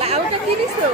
লাউটা কি দিছো?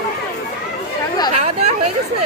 খাওয়া দাওয়া হয়ে গেছে?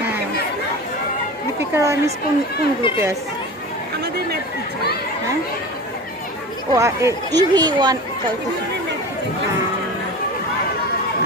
হ্যাঁ, লিপিকা রয় মিস কোন কোন গ্রুপে আছে? আমাদের ম্যাথ টিচার। হ্যাঁ, ও ইভি ওয়ান।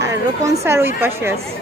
আর রোপন স্যার ওই পাশে আছে,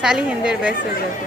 সালিহিনদের ব্যাচে যাবে।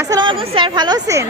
আসসালামু আলাইকুম স্যার, ভালো আছেন?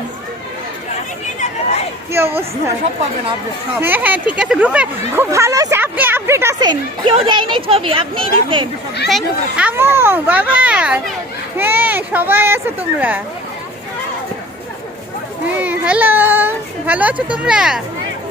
কি অবস্থা? হ্যাঁ হ্যাঁ ঠিক আছে, গ্রুপে খুব ভালো আছে। আপনি আপডেট আছেন, কেউ দেয়নি ছবি, আপনিই দিচ্ছেন। থ্যাংক ইউ আমু বাবা। হ্যাঁ সবাই আছো তোমরা? হ্যাঁ হ্যালো, ভালো আছো তোমরা?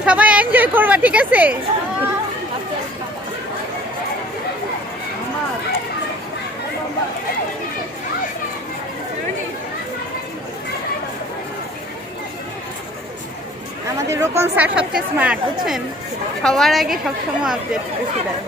সবাই এনজয় করবা, ঠিক আছে? আমাদের রোকন স্যার সবচেয়ে স্মার্ট, বুঝছেন? সবার আগে সবসময় আপডেট বেশি দেয়।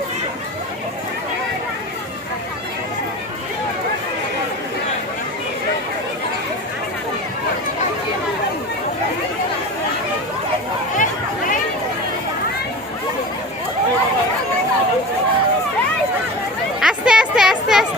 আস্তে আস্তে আস্তে আস্তে।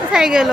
কোথায় গেল?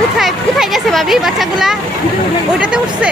কোথায় কোথায় গেছে ভাবি বাচ্চাগুলা? ওইটাতে উঠছে,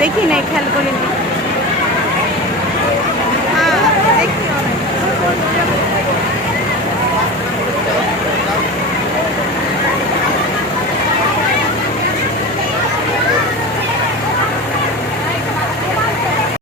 দেখি নাই, খেয়াল করিনি।